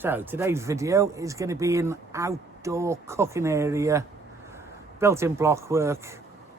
So today's video is going to be an outdoor cooking area, built-in blockwork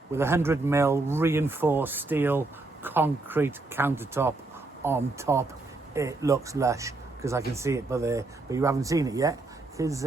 with 100mm reinforced steel concrete countertop on top. It looks lush because I can see it by there, but you haven't seen it yet because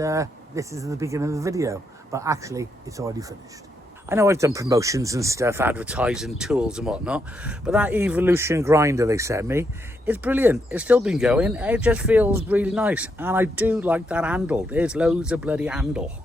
this is the beginning of the video, but actually it's already finished. I know I've done promotions and stuff, advertising tools and whatnot, but that Evolution grinder they sent me is brilliant. It's still been going. It just feels really nice. And I do like that handle. There's loads of bloody handle.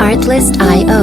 Artlist.io.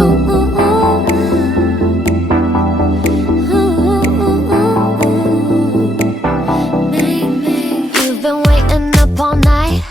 You've been waiting up all night,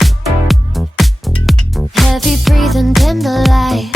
heavy breathing, dim the light.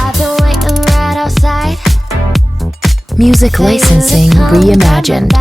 I've been waiting right outside. Music licensing reimagined.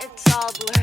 It's all blurry.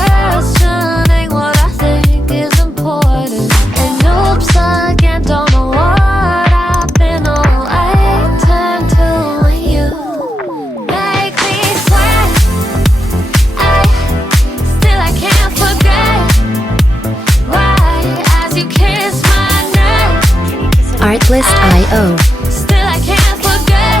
Artlist.io. Still I can't forget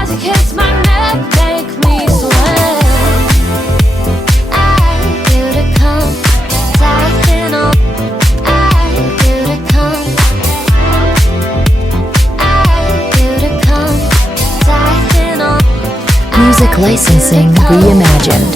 as you kiss my neck, make me sweat. I do to come, tighten up. I do to come. I do to come, tighten up. Music licensing reimagined.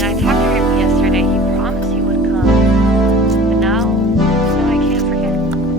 I talked to him yesterday. He promised he would come, but now I can't forget.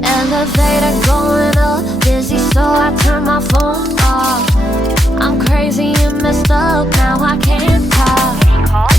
Elevator going up, busy, so I turn my phone off. I'm crazy and messed up, now I can't talk.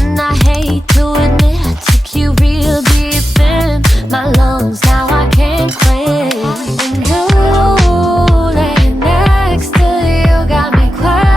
And I hate to admit I took you real deep in my lungs, now I can't quit. And you laying next to you got me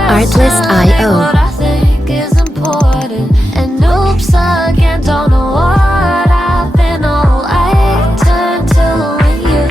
Artlist.io. what I think is important. And oops again, don't know what I've been all I turn to when you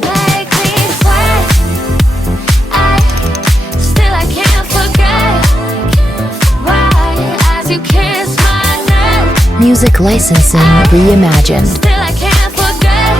make me sweat. I can't forget. Right as you kiss my neck. Music licensing reimagined. Still I can't forget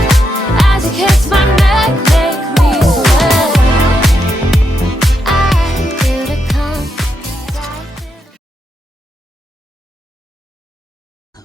as you kiss my neck, make me sweat. I do to come.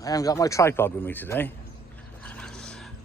I haven't got my tripod with me today.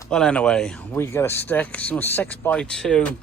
Well, anyway, we get a stick, some 6x2,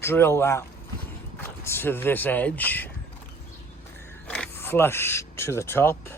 drill that to this edge, flush to the top,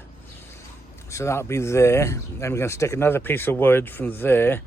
so that'll be there. Then we're going to stick another piece of wood from there,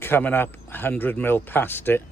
coming up 100mm past it,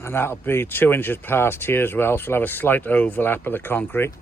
and that'll be 2 inches past here as well, so we'll have a slight overlap of the concrete.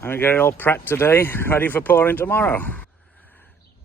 And we get it all prepped today, ready for pouring tomorrow.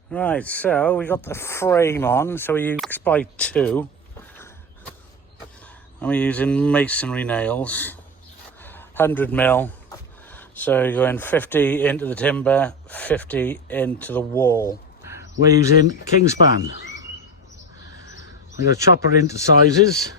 Right, so we got the frame on, so we use 6x2. And we're using masonry nails, 100mm. So you're going 50 into the timber, 50 into the wall. We're using Kingspan. We're going to chop it into sizes,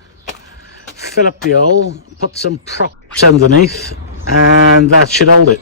fill up the hole, put some props underneath, and that should hold it,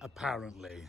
apparently.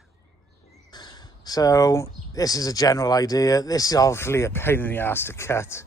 So this is a general idea. This is obviously a pain in the ass to cut.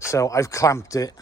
So I've clamped it,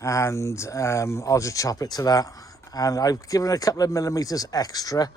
and I'll just chop it to that. And I've given it a couple of millimeters extra,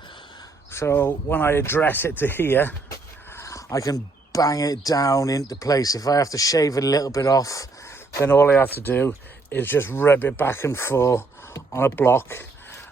so when I address it to here, I can bang it down into place. If I have to shave a little bit off, then all I have to do is just rub it back and forth on a block,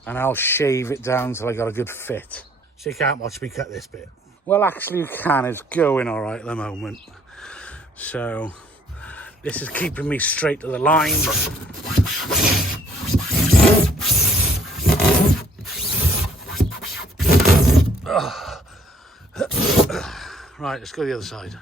and I'll shave it down till I got a good fit. So you can't watch me cut this bit. Well, actually you can. It's going all right at the moment. So this is keeping me straight to the line. Right, let's go to the other side.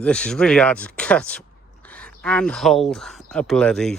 This is really hard to cut and hold a bloody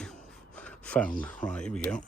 phone. Right, here we go.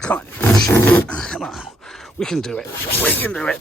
Come on, we can do it. We can do it.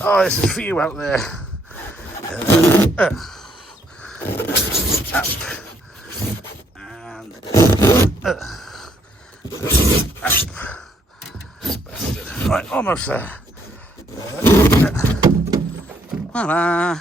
Oh, this is for you out there. Up. And up. Right, almost there. Voila.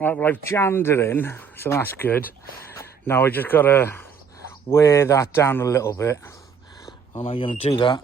Right, well, I've jammed it in, so that's good. Now I just got to wear that down a little bit, and I'm going to do that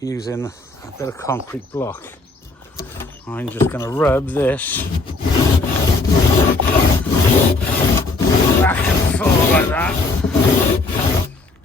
using a bit of concrete block. I'm just going to rub this back and forth like that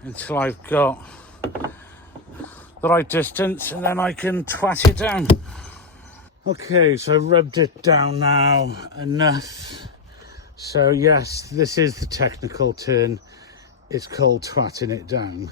until I've got the right distance, and then I can twat it down. Okay, so I've rubbed it down now enough. So yes, this is the technical term. It's called twatting it down.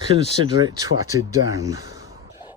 Consider it twatted down.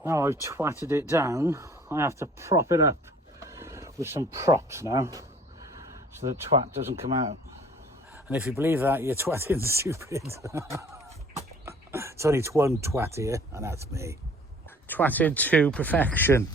Now I've twatted it down, I have to prop it up with some props now, so the twat doesn't come out. And if you believe that, you're twatting stupid. It's only one twat here, and that's me. Twatted to perfection.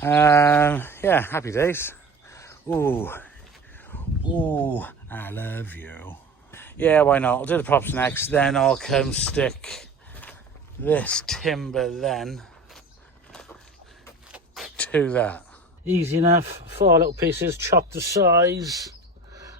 Yeah, happy days. Ooh, I love you. Yeah, why not? I'll do the props next, then I'll come stick this timber then to that. Easy enough, 4 little pieces, chopped to size,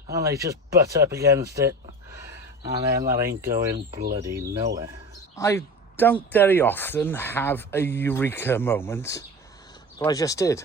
and they just butt up against it, and then that ain't going bloody nowhere. I don't very often have a eureka moment, but I just did.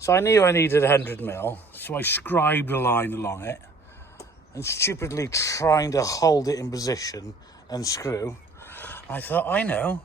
So I knew I needed 100mm, so I scribed a line along it, and stupidly trying to hold it in position and screw. I thought, I know,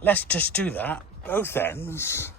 let's just do that, both ends,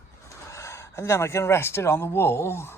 and then I can rest it on the wall,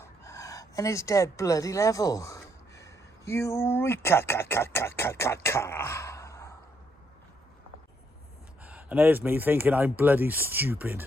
and it's dead bloody level. Eureka! And there's me thinking I'm bloody stupid.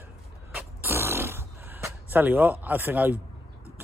Tell you what, I think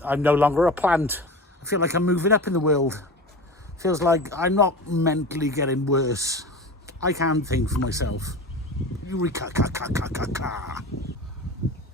I'm no longer a plant. I feel like I'm moving up in the world. Feels like I'm not mentally getting worse. I can think for myself. Eureka!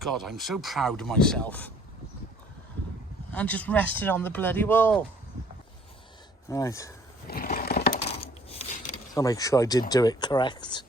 God, I'm so proud of myself. And just rested on the bloody wall. Right. I'll make sure I did do it correct.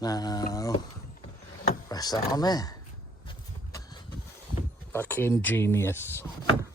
Now, rest that on there. Fucking genius.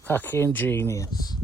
Fucking genius.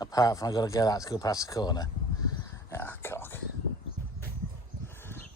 Apart from I got to get that to go past the corner. Ah, cock.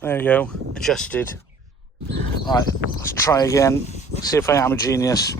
There we go. Adjusted. Right, let's try again. See if I am a genius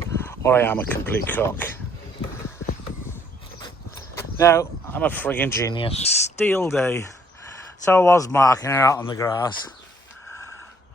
or I am a complete cock. No, I'm a friggin' genius. Steel day. So I was marking it out on the grass.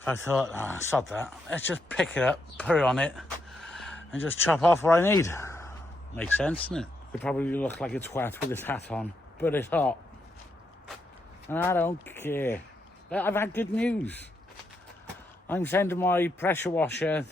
I thought, sod that. Let's just pick it up, put it on it, and just chop off what I need. Makes sense, doesn't it? I probably look like a twat with this hat on, but it's hot. And I don't care. But I've had good news. I'm sending my pressure washer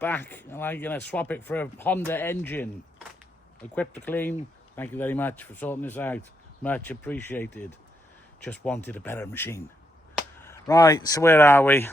back, and I'm going to swap it for a Honda engine. Equipped to clean. Thank you very much for sorting this out. Much appreciated. Just wanted a better machine. Right, so where are we?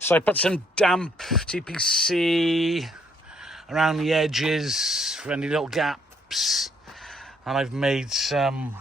So I put some damp TPC around the edges for any little gaps. And I've made some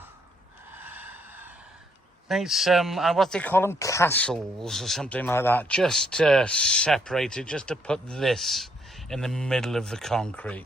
what they call them, castles or something like that, just to separate it, just to put this in the middle of the concrete.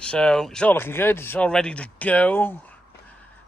So it's all looking good, it's all ready to go.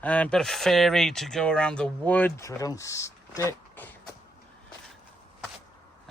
And a bit of fairy to go around the wood so it don't stick.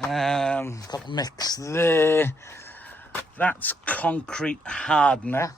Got the mix there. That's concrete hardener.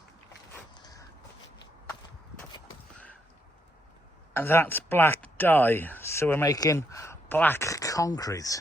And that's black dye. So we're making black concrete.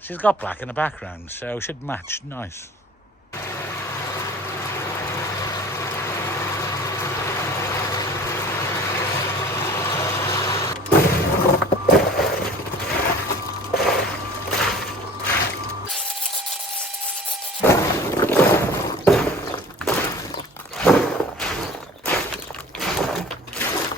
She's got black in the background, so it should match nice.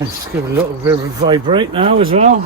Let's give it a little bit of vibrate now as well.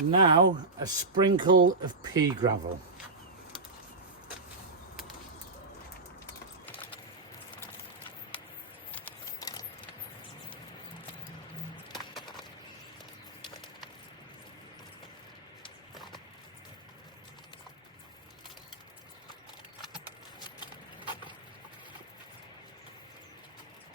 Now a sprinkle of pea gravel.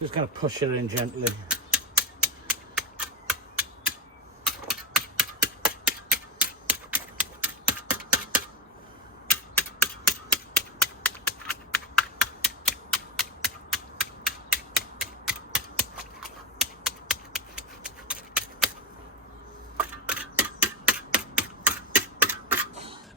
Just going to push it in gently.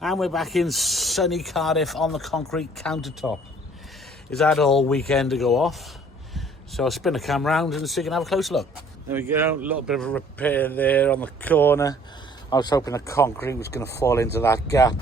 And we're back in sunny Cardiff on the concrete countertop. Is that all weekend to go off? So I'll spin the camera around and so you can have a close look. There we go, a little bit of a repair there on the corner. I was hoping the concrete was going to fall into that gap.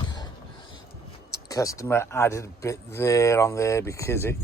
customer added a bit there on there because it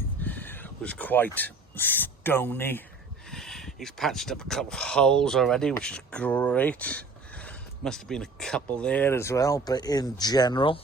was quite stony. He's patched up a couple of holes already, which is great. Must have been a couple there as well, but in general,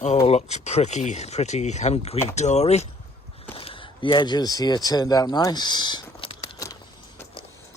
all looks pretty hunky-dory. The edges here turned out nice,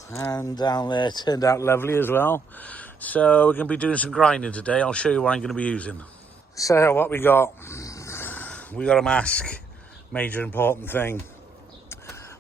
and down there turned out lovely as well. So we're going to be doing some grinding today. I'll show you what I'm going to be using. So what we got a mask, major important thing.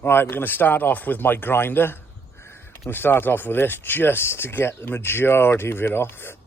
Right, we're going to start off with my grinder. I'm going to start off with this just to get the majority of it off.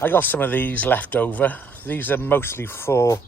I got some of these left over. These are mostly for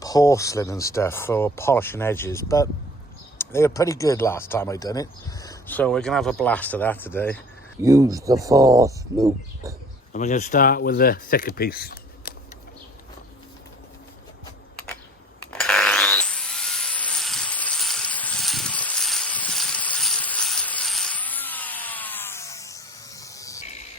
porcelain and stuff, for polishing edges, but they were pretty good last time I done it. So we're going to have a blast of that today. Use the force, Luke. And we're going to start with the thicker piece.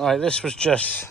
Right, this was just,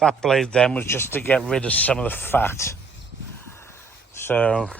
that blade then was just to get rid of some of the fat. So,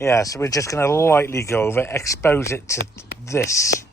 yeah, so we're just going to lightly go over it, expose it to this,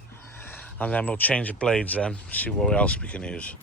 and then we'll change the blades then, see what else we can use.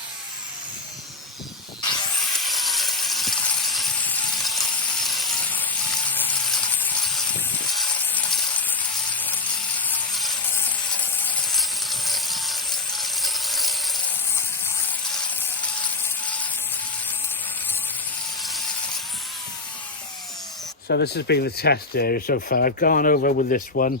So this has been the test area so far. I've gone over with this one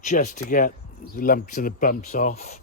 just to get the lumps and the bumps off.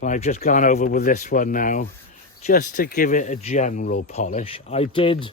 And I've just gone over with this one now just to give it a general polish. I did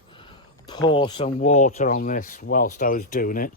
pour some water on this whilst I was doing it,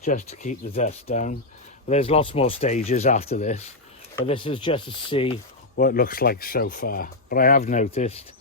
just to keep the dust down. There's lots more stages after this, but this is just to see what it looks like so far. But I have noticed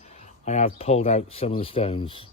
I have pulled out some of the stones.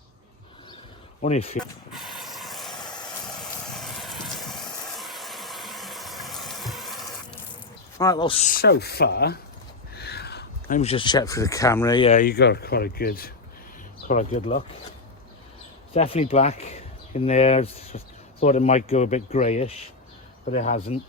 Only a few. Right, well, so far, let me just check through the camera. Yeah, you got quite a good look. Definitely black in there. Thought it might go a bit greyish, but it hasn't.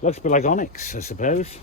Looks a bit like onyx, I suppose.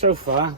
So far,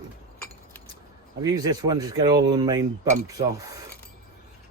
I've used this one to just get all the main bumps off.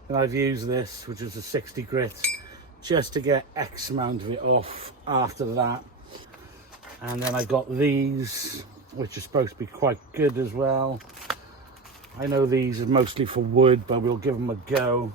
And I've used this, which is a 60 grit, just to get X amount of it off after that. And then I got these, which are supposed to be quite good as well. I know these are mostly for wood, but we'll give them a go.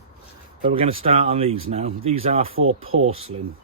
But we're going to start on these now. These are for porcelain,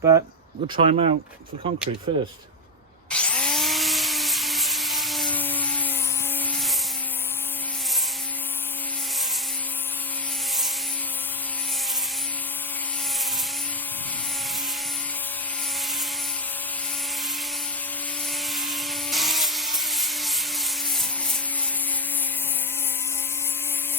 but we'll try them out for concrete first.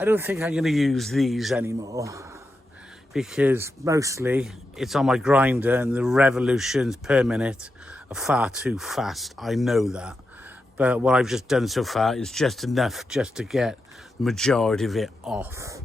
I don't think I'm going to use these anymore because mostly it's on my grinder and the revolutions per minute are far too fast. I know that. But what I've just done so far is just enough just to get the majority of it off.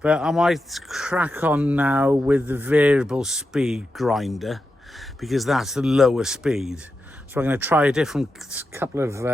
But I might crack on now with the variable speed grinder because that's the lower speed. So I'm going to try a different couple of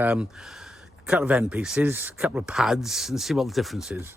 end pieces, couple of pads, and see what the difference is.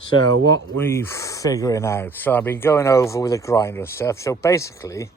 So what we're figuring out, so I've been going over with a grinder and stuff. So basically,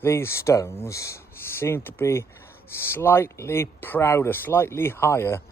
these stones seem to be slightly prouder, slightly higher.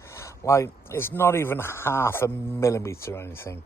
Like it's not even 0.5 millimeter or anything.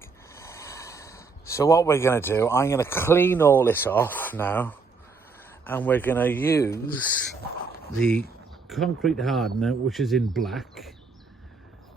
So what we're going to do, I'm going to clean all this off now. And we're going to use the concrete hardener, which is in black.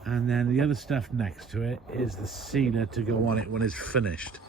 And then the other stuff next to it is the sealer to go on it when it's finished.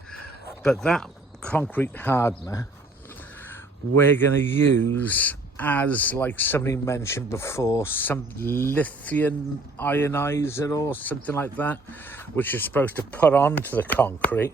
But that concrete hardener, we're going to use as, like somebody mentioned before, some lithium ionizer or something like that, which is supposed to put onto the concrete,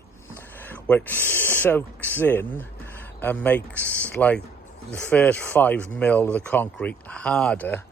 which soaks in and makes like the first 5 mil of the concrete harder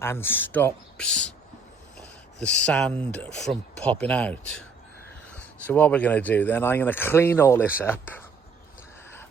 and stops the sand from popping out. So what we're going to do then, I'm going to clean all this up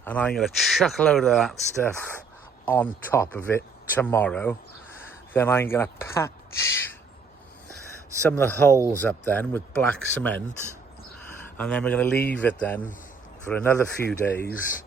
and I'm going to chuck a load of that stuff on top of it tomorrow. Then I'm going to patch some of the holes up then with black cement, and then we're going to leave it then for another few days.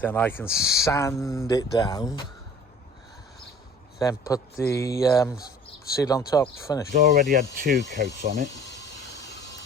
Then I can sand it down, then put the seal on top to finish. It's already had 2 coats on it.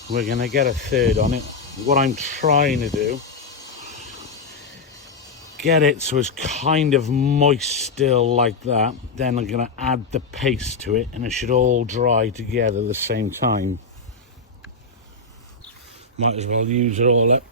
We're going to get a third on it. What I'm trying to do, get it so it's kind of moist still like that. Then I'm going to add the paste to it and it should all dry together at the same time. Might as well use it all up.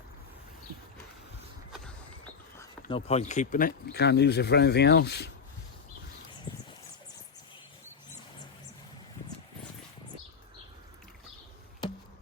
No point keeping it. You can't use it for anything else.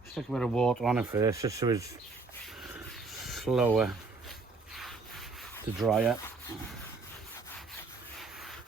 Stick a bit of water on it first, just so it's slower to dry up.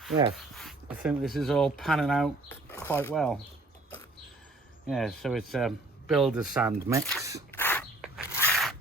Yeah, I think this is all panning out quite well. Yeah, so it's a builder sand mix,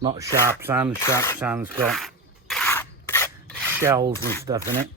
not sharp sand. Sharp sand's got shells and stuff in it.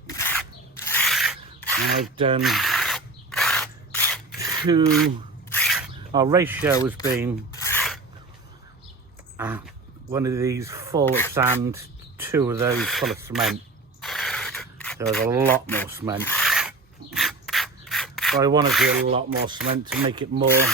And I've done 2. Our ratio has been one of these full of sand, 2 of those full of cement. So there's a lot more cement. But I want to do a lot more cement to make it more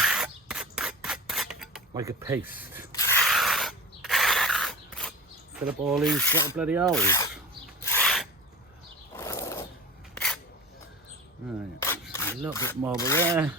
like a paste. Fill up all these little bloody holes. Right, a little bit more over there.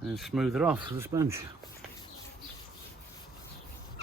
And smooth it off with a sponge.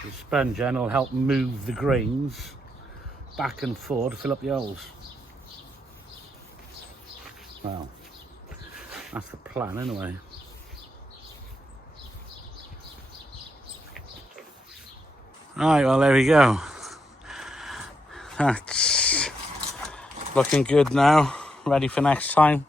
The sponge then will help move the grains back and forth to fill up the holes. Well, that's the plan anyway. Alright, well there we go. That's looking good now, ready for next time.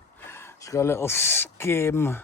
It's got a little skim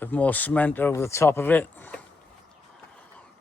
of more cement over the top of it.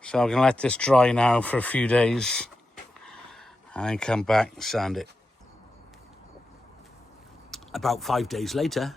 So I'm going to let this dry now for a few days and come back and sand it. About 5 days later.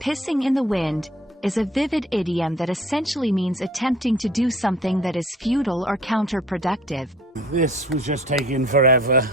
Pissing in the wind is a vivid idiom that essentially means attempting to do something that is futile or counterproductive. This was just taking forever.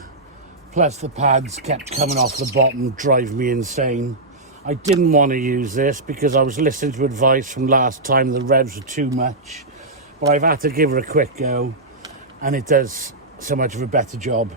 Plus the pads kept coming off the bottom, driving me insane. I didn't want to use this because I was listening to advice from last time the revs were too much. But I've had to give it a quick go, and it does so much of a better job.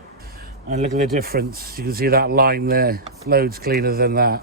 And look at the difference. You can see that line there, loads cleaner than that.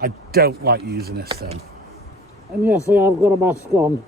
I don't like using this though. And yes, I have got a mask on.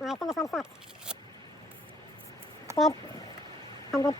Right, I think this one's sucked. Dead. 100.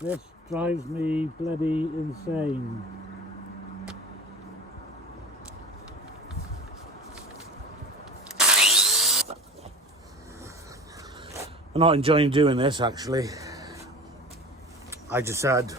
This drives me bloody insane. I'm not enjoying doing this actually. I just had,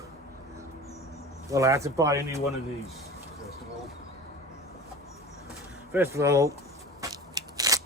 well, I had to buy a new one of these first of all.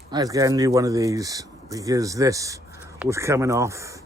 I was getting a new one of these because this was coming off.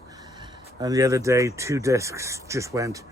And the other day, 2 discs just went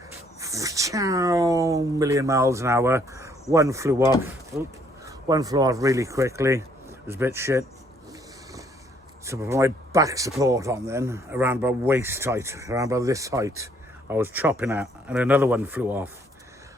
million miles an hour. One flew off. One flew off really quickly. It was a bit shit. So with my back support on then, around about waist height, around about this height, I was chopping at, and another one flew off.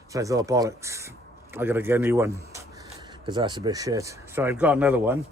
So I thought, bollocks, I gotta get a new one, because that's a bit shit. So I've got another one.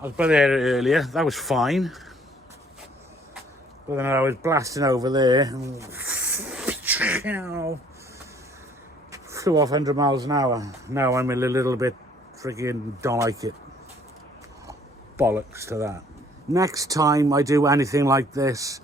I was by there earlier, that was fine. But then I was blasting over there and flew off 100 miles an hour. Now I'm a little bit friggin' don't like it. Bollocks to that. Next time I do anything like this,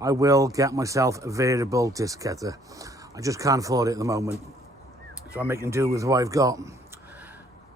I will get myself a variable disc cutter. I just can't afford it at the moment. So I'm making do with what I've got.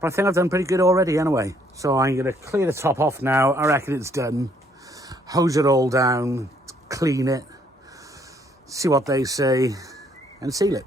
But I think I've done pretty good already anyway. So I'm gonna clear the top off now. I reckon it's done. Hose it all down, clean it, see what they say, and seal it.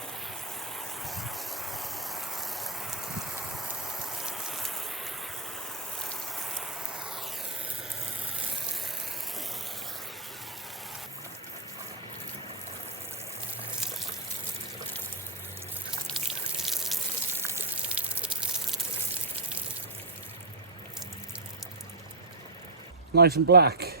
Nice and black.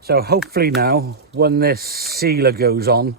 So hopefully now, when this sealer goes on,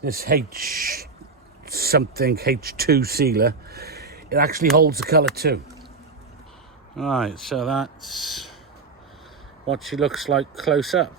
this H2 sealer, it actually holds the colour too. Alright, so that's what she looks like close up.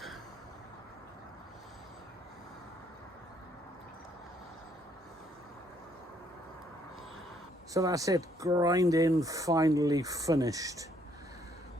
So that's it, grinding finally finished.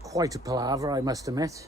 Quite a palaver, I must admit,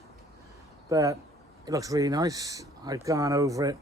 but it looks really nice. I've gone over it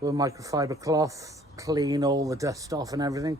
with a microfiber cloth, clean all the dust off and everything.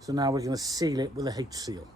So now we're going to seal it with a H seal.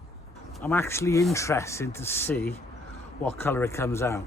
I'm actually interested to see what colour it comes out.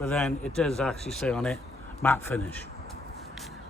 But then it does actually say on it, matte finish.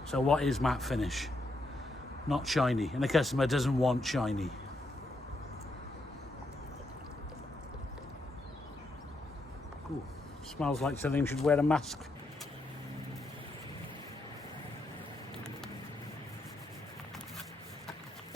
So what is matte finish? Not shiny, and the customer doesn't want shiny. Ooh, smells like something should wear a mask.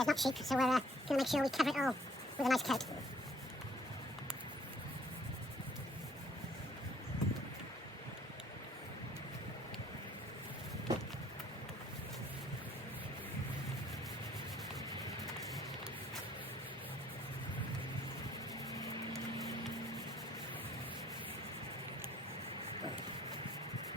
it's not cheap, so we're going to make sure we cover it all with a nice coat.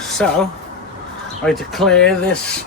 So I declare this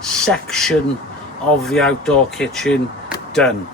section of the outdoor kitchen done.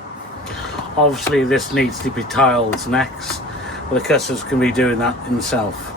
Obviously this needs to be tiled next, but the customer's going to be doing that himself.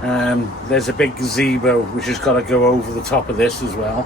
There's a big gazebo which has got to go over the top of this as well.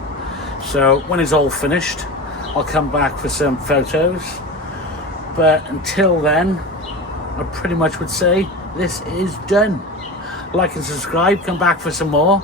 So when it's all finished, I'll come back for some photos, but until then I pretty much would say this is done. Like and subscribe, come back for some more,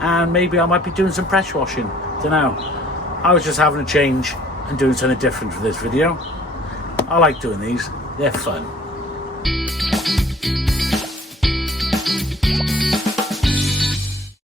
and maybe I might be doing some pressure washing, don't know. I was just having a change and doing something different for this video. I like doing these, they're fun.